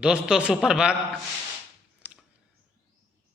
दोस्तों सुप्रभात।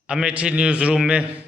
Amethi news room में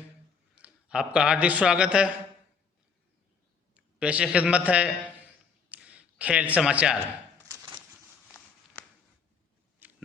आपका हार्दिक स्वागत है। पेश खिदमत है खेल समाचार।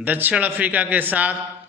दक्षिण अफ्रीका के साथ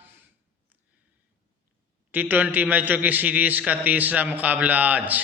T20 मैचों की सीरीज का तीसरा मुकाबला आज।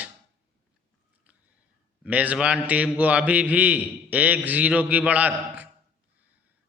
मेज़बान टीम को अभी भी 1-0 की बढ़त।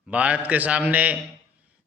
भारत के सामने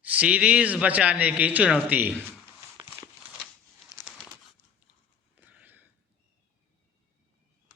सीरीज बचाने की चुनौती।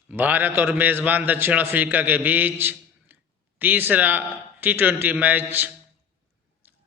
भारत और मेज़बान दक्षिण अफ्रीका के बीच तीसरा T20 मैच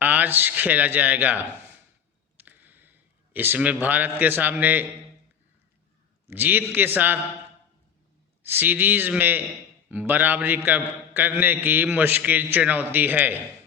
आज खेला जाएगा। इसमें भारत के सामने जीत के साथ सीरीज में बराबरी करने की मुश्किल चुनौती है।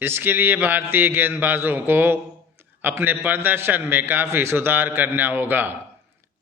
इसके लिए भारतीय गेंदबाजों को अपने प्रदर्शन में काफ़ी सुधार करना होगा,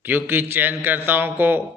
क्योंकि चयनकर्ताओं को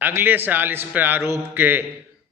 अगले साल इस प्रारूप के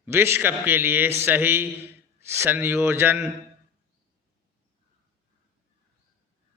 विश्व कप के लिए सही संयोजन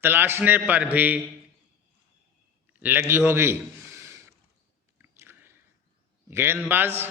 तलाशने पर भी लगी होगी। गेंदबाज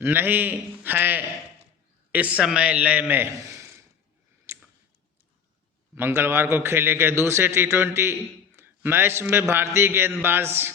नहीं है इस समय लय में। मंगलवार को खेले गए दूसरे T20 मैच में भारतीय गेंदबाज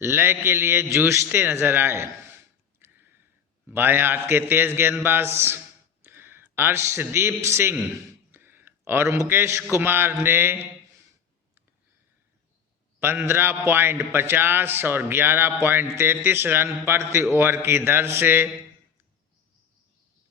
लय के लिए जूझते नजर आए। बाएं हाथ के तेज गेंदबाज अर्शदीप सिंह और मुकेश कुमार ने 15.50 और 11.33 रन प्रति ओवर की दर से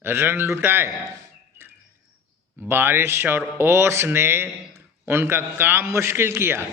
रन लुटाए। बारिश और ओस ने उनका काम मुश्किल किया,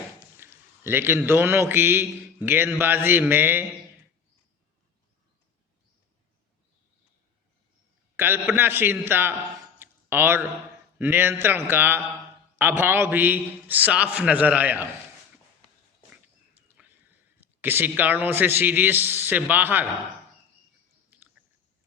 लेकिन दोनों की गेंदबाजी में कल्पनाशीलता और नियंत्रण का अभाव भी साफ नजर आया। किसी कारणों से सीरीज से बाहर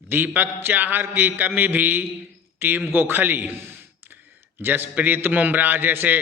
दीपक चाहर की कमी भी टीम को खली। जसप्रीत बुमराह जैसे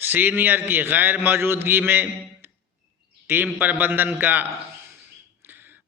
सीनियर की गैर मौजूदगी में टीम प्रबंधन का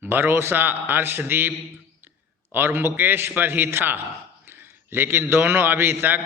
भरोसा अर्शदीप और मुकेश पर ही था, लेकिन दोनों अभी तक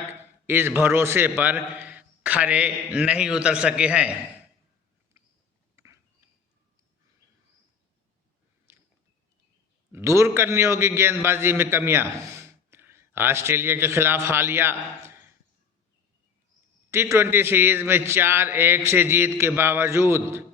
इस भरोसे पर खरे नहीं उतर सके हैं। दूर करनी होगी गेंदबाजी में कमियां। ऑस्ट्रेलिया के खिलाफ हालिया T20 सीरीज में 4-1 से जीत के बावजूद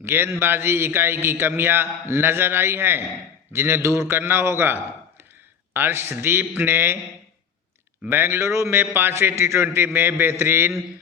गेंदबाजी इकाई की कमियां नजर आई हैं, जिन्हें दूर करना होगा। अर्शदीप ने बेंगलुरु में 5वें T20 में बेहतरीन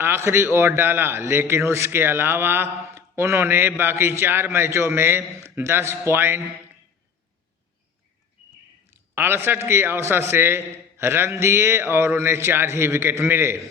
आखिरी ओवर डाला, लेकिन उसके अलावा उन्होंने बाकी 4 मैचों में 10.68 की औसत से रन दिए और उन्हें 4 ही विकेट मिले।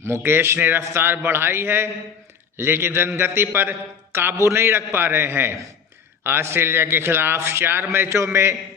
मुकेश ने रफ्तार बढ़ाई है, लेकिन रनगति पर काबू नहीं रख पा रहे हैं। ऑस्ट्रेलिया के खिलाफ 4 मैचों में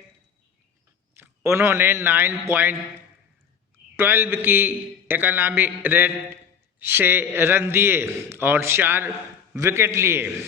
उन्होंने 9.12 की इकोनॉमी रेट से रन दिए और 4 विकेट लिए।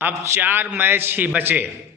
अब 4 मैच ही बचे।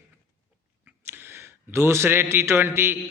दूसरे T20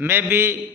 में भी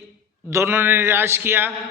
दोनों ने निराश किया।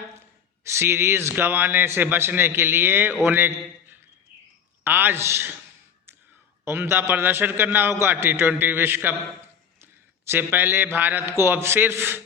सीरीज गंवाने से बचने के लिए उन्हें आज उम्दा प्रदर्शन करना होगा। T20 विश्व कप से पहले भारत को अब सिर्फ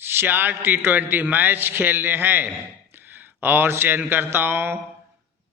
4 T20 मैच खेलने हैं और चयनकर्ताओं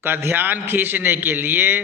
का ध्यान खींचने के लिए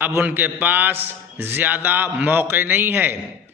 अब उनके पास ज़्यादा मौके नहीं है।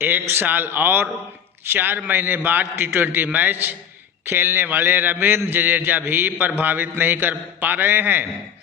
1 साल और 4 महीने बाद T20 मैच खेलने वाले रवींद्र जडेजा भी प्रभावित नहीं कर पा रहे हैं।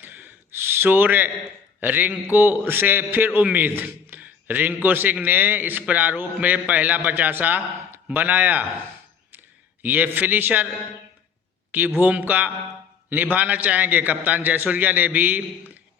सूर्य रिंकू से फिर उम्मीद। रिंकू सिंह ने इस प्रारूप में पहला 50 बनाया। ये फिनिशर की भूमिका निभाना चाहेंगे। कप्तान जयसूर्या ने भी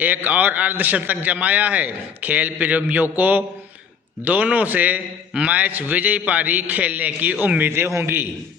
एक और अर्धशतक जमाया है। खेल प्रेमियों को दोनों से मैच विजयी पारी खेलने की उम्मीदें होंगी।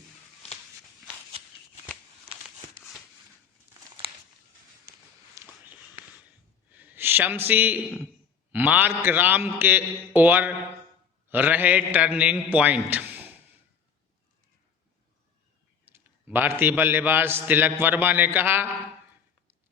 शम्सी मार्क राम के ओवर रहे टर्निंग पॉइंट। भारतीय बल्लेबाज तिलक वर्मा ने कहा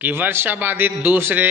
कि वर्षा बाधित दूसरे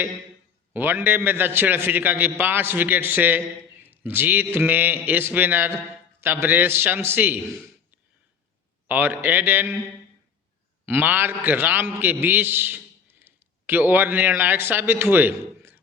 वनडे में दक्षिण अफ्रीका की 5 विकेट से जीत में स्पिनर तबरेज शम्सी और एडेन मार्क राम के बीच के ओवर निर्णायक साबित हुए।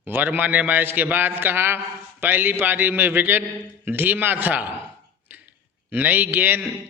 वर्मा ने मैच के बाद कहा, पहली पारी में विकेट धीमा था, नई गेंद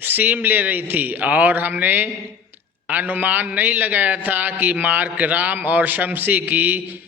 सीम ले रही थी और हमने अनुमान नहीं लगाया था कि मार्क राम और शम्सी की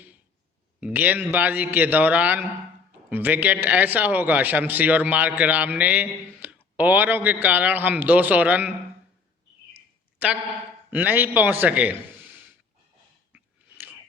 गेंदबाजी के दौरान विकेट ऐसा होगा। शम्सी और मार्क राम ने ओवरों के कारण हम 200 रन तक नहीं पहुंच सके।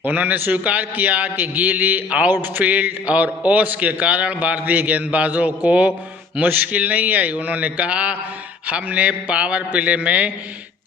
उन्होंने स्वीकार किया कि गीली आउटफील्ड और ओस के कारण भारतीय गेंदबाजों को मुश्किल नहीं आई। उन्होंने कहा, हमने पावर प्ले में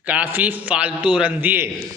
काफ़ी फालतू रन दिए।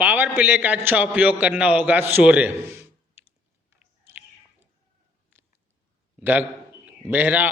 पावर प्ले का अच्छा उपयोग करना होगा। सूर्य बेहरा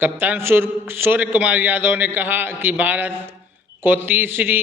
कप्तान सूर्य कुमार यादव ने कहा कि भारत को तीसरी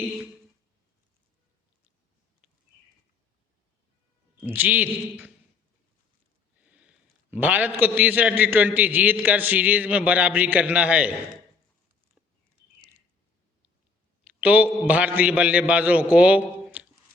T20 जीत कर सीरीज में बराबरी करना है तो भारतीय बल्लेबाजों को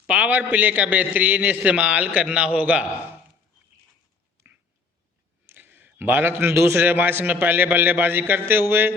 पावर प्ले का बेहतरीन इस्तेमाल करना होगा। भारत ने दूसरे मैच में पहले बल्लेबाजी करते हुए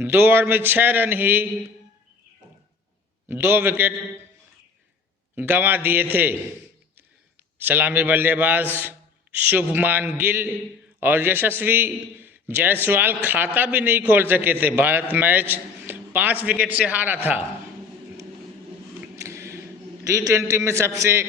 2 ओवर में 6 रन ही 2 विकेट गंवा दिए थे। सलामी बल्लेबाज शुभमान गिल और यशस्वी जायसवाल खाता भी नहीं खोल सके थे। भारत मैच 5 विकेट से हारा था। T20 में सबसे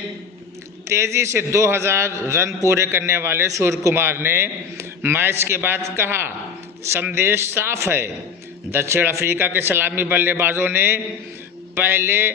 तेजी से 2000 रन पूरे करने वाले सूर्य कुमार ने मैच के बाद कहा, संदेश साफ है। दक्षिण अफ्रीका के सलामी बल्लेबाजों ने पहले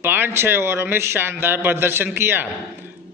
5-6 ओवरों में शानदार प्रदर्शन किया।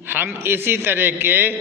हम इसी तरह के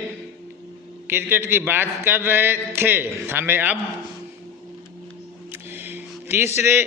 क्रिकेट की बात कर रहे थे। हमें अब तीसरे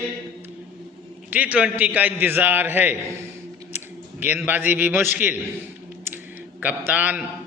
T20 का इंतज़ार है। गेंदबाजी भी मुश्किल। कप्तान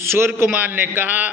सूर्य कुमार ने कहा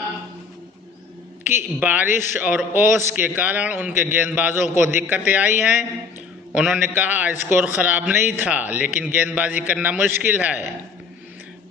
कि बारिश और ओस के कारण उनके गेंदबाजों को दिक्कतें आई हैं। उन्होंने कहा, स्कोर ख़राब नहीं था लेकिन गेंदबाजी करना मुश्किल है।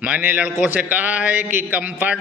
मैंने लड़कों से कहा है कि कंफर्ट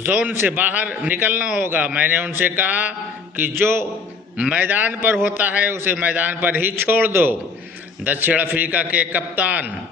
जोन से बाहर निकलना होगा। मैंने उनसे कहा कि जो मैदान पर होता है उसे मैदान पर ही छोड़ दो। दक्षिण अफ्रीका के कप्तान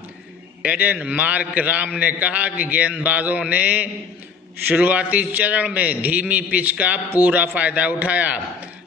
एडेन मार्क राम ने कहा कि गेंदबाजों ने शुरुआती चरण में धीमी पिच का पूरा फायदा उठाया,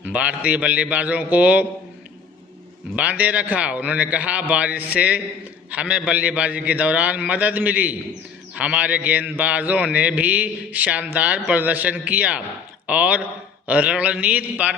भारतीय बल्लेबाजों को बांधे रखा। उन्होंने कहा, बारिश से हमें बल्लेबाजी के दौरान मदद मिली। हमारे गेंदबाजों ने भी शानदार प्रदर्शन किया और रणनीति पर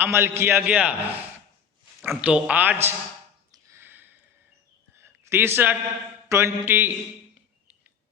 अमल किया गया। तो आज तीसरा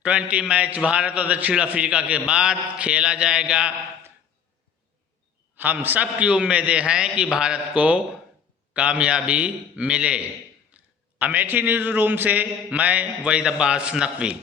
T20 मैच भारत और दक्षिण अफ्रीका के बाद खेला जाएगा। हम सब की उम्मीदें हैं कि भारत को कामयाबी मिले। अमेठी न्यूज़ रूम से मैं वहीद अब्बास नकवी।